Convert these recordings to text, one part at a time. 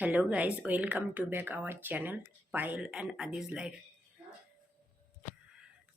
Hello guys, welcome to back our channel Payal and Adi's life।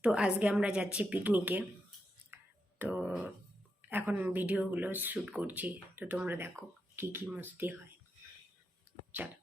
তো আজকে আমরা যাচ্ছি পিকনিকে। তো এখন ভিডিওগুলো শ্যুট করছি, তো তোমরা দেখো কি কি মস্তি হয়। চলো।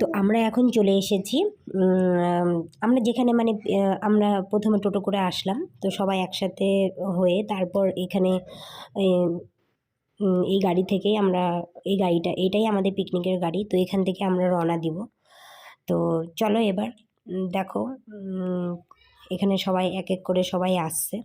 তো আমরা এখন চলে এসেছি, আমরা যেখানে আমরা প্রথমে টোটো করে আসলাম, তো সবাই একসাথে হয়ে তারপর এখানে এই গাড়ি থেকেই আমরা এটাই আমাদের পিকনিকের গাড়ি। তো এখান থেকে আমরা রওনা দিব। তো চলো এবার দেখো, এখানে সবাই এক এক করে সবাই আসছে,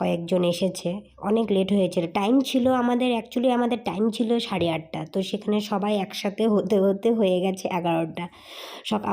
কয়েকজন এসেছে, অনেক লেট হয়েছিল। টাইম ছিল আমাদের, অ্যাকচুয়ালি আমাদের টাইম ছিল 8:30, তো সেখানে সবাই একসাথে হতে হতে হয়ে গেছে 11টা।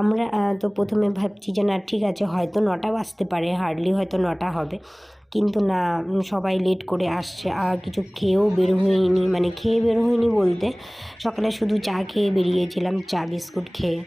আমরা তো প্রথমে ভাবছি যে না ঠিক আছে, হয়তো 9টা বাজতে পারে, হার্ডলি হয়তো 9টা হবে, কিন্তু না, সবাই লেট করে আসছে। আর কিছু খেয়েও বের হইনি, খেয়ে বের হইনি বলতে সকালে শুধু চা খেয়ে বেরিয়েছিলাম, চা বিস্কুট খেয়ে,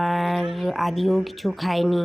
আর আদিও কিছু খায়নি।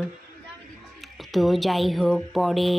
তো যাই হোক, পরে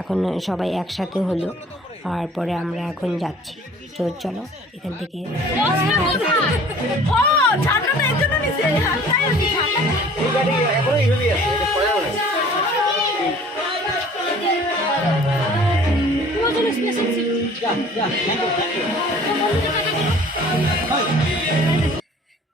এখন সবাই একসাথে হলো, আর পরে আমরা এখন যাচ্ছি। তো চলো এখান থেকে।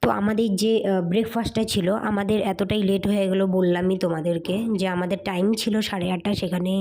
তো আমাদের যে ব্রেকফাস্টটা ছিল, আমাদের এতটাই লেট হয়ে গেলো, বললামই তোমাদেরকে যে আমাদের টাইম ছিল 8:30, সেখানে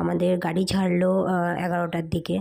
আমাদের গাড়ি ছাড়লো 11টার দিকে।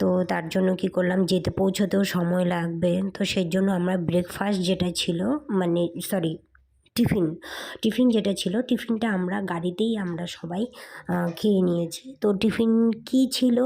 তো তার জন্য কি করলাম, যেতে পৌঁছতেও সময় লাগবে, তো সেই জন্য আমরা ব্রেকফাস্ট যেটা ছিল, টিফিন যেটা ছিল, টিফিনটা আমরা গাড়িতেই আমরা সবাই খেয়ে নিয়েছি। তো টিফিন কি ছিল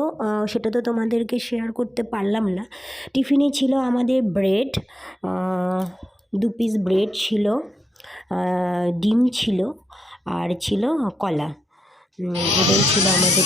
সেটা তো তোমাদেরকে শেয়ার করতে পারলাম না। টিফিনে ছিল আমাদের ব্রেড, 2 পিস ব্রেড ছিল, ডিম ছিল, আর ছিল কলা। এটাই ছিল আমাদের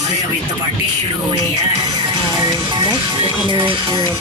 আর ব্যাস। ওখানে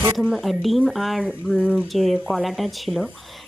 প্রথম ডিম আর যে কলাটা ছিল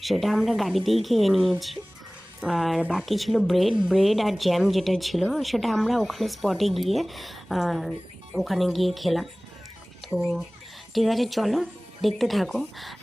সেটা আমরা গাড়িতেই খেয়ে নিয়েছি, আর বাকি ছিল ব্রেড আর জ্যাম যেটা ছিল সেটা আমরা ওখানে স্পটে গিয়ে ওখানে গিয়ে খেলাম। তো ঠিক আছে, চলো দেখতে থাকো।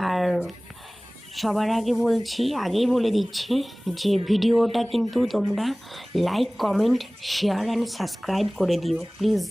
আর সবার আগে আগেই বলে দিচ্ছি যে ভিডিওটা কিন্তু তোমরা like, comment, share and subscribe করে দিও, প্লিজ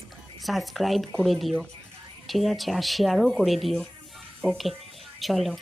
সাবস্ক্রাইব করে দিও, ঠিক আছে, আর শেয়ারও করে দিও। ওকে, চলো।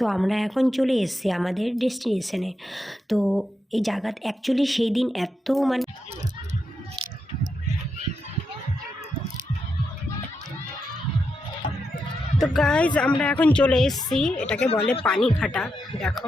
তো আমরা এখন চলে এসেছি আমাদের ডেস্টিনেশনে। তো এই জায়গাটা অ্যাকচুয়ালি সেই দিন এত তো গাইজ আমরা এখন চলে এসেছি, এটাকে বলে পানিঘাটা। দেখো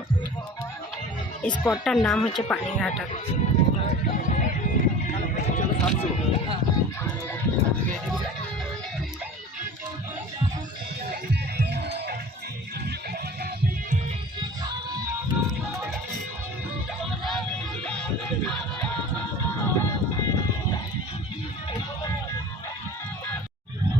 এই স্পটটার নাম হচ্ছে পানিঘাটা।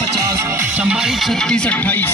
पचास संभाली 36-28।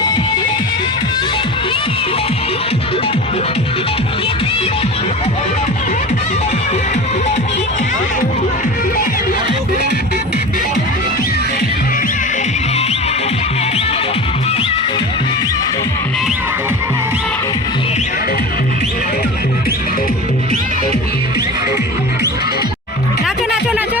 নাচো নাচো নাচো।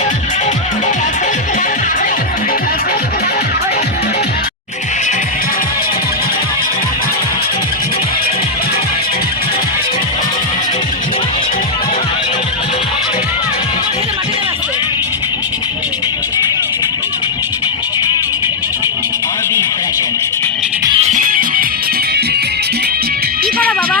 কি করো বাবা?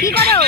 কি করো?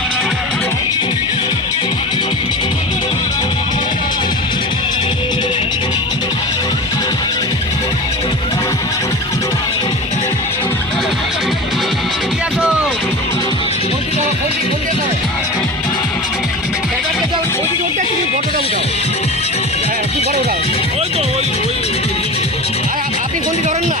আপনি গন্ডি ধরেন না।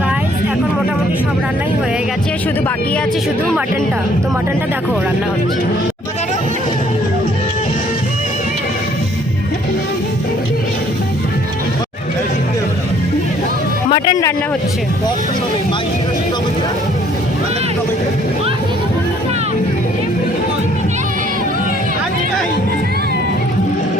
গাইস এখন মোটামুটি সব রান্নাই হয়ে গেছে, শুধু বাকি আছে শুধু মাটনটা। তো মাটনটা দেখো রান্না হচ্ছে। মাটন রান্না হচ্ছে।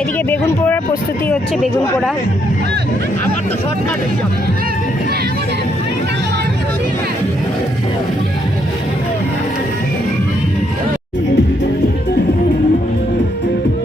এদিকে বেগুন পোড়ার প্রস্তুতি হচ্ছে, বেগুন পোড়া।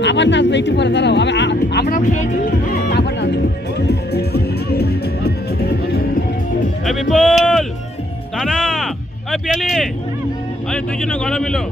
আবার নাচবে একটু পরে, দাঁড়াও আমরাও খেয়ে নিই, তারপর নাচবো। এই বিপুল দাদা, এই পিয়ালি, আরে দুইজনে গলা মিলো।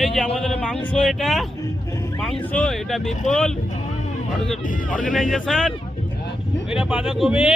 এই যে আমাদের মাংস, এটা বিপুল অর্গানাইজেশন, এটা বাঁধাকপি,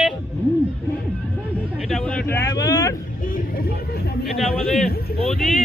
এটা আমাদের ড্রাইভার, এটা আমাদের বৌদি,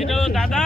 এটা হলো দাদা,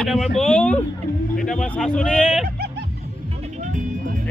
এটা আমার বউ, এটা আমার শাশুড়ি,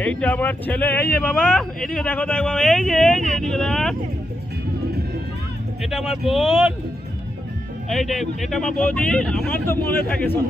এইটা আমার ছেলে। এই যে বাবা এদিকে দেখো, দেখ বাবা, এই যে এদিকে দেখ, এটা আমার বোন, এটা আমার বৌদি। আমার তো মনে থাকে সব,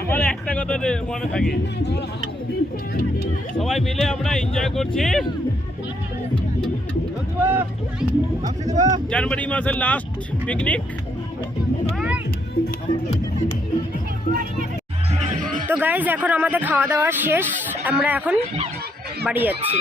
আমার একটা কথা মনে থাকে। সবাই মিলে আমরা এনজয় করছি। জানুয়ারি মাসের লাস্ট পিকনিক। তো গাইজ এখন আমাদের খাওয়া দাওয়া শেষ, আমরা এখন বাড়ি যাচ্ছি।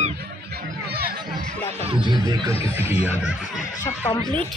সব কমপ্লিট।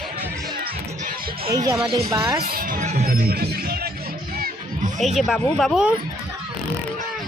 এই যে আমাদের বাস, এই যে বাবু, বাবু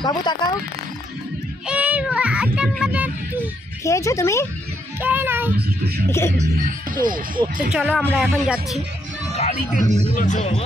বাবু তাকাও। খেয়েছো তুমি? তো চলো আমরা এখন যাচ্ছি,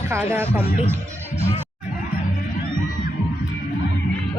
খাওয়া দাওয়া কমপ্লিট।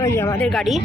ওই আমাদের গাড়ি,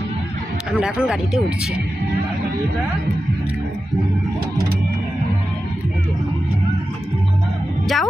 আমরা এখন গাড়িতে উঠছি। যাও।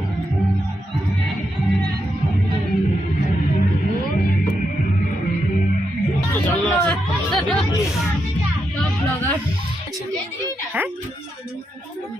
হ্যাঁ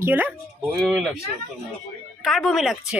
কি হলো? বমি লাগছে। কার বমি লাগছে?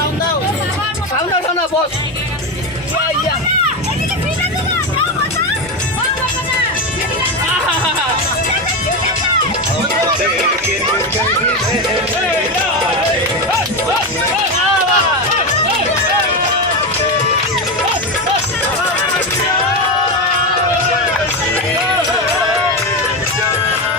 সাউন্ড দাও বস।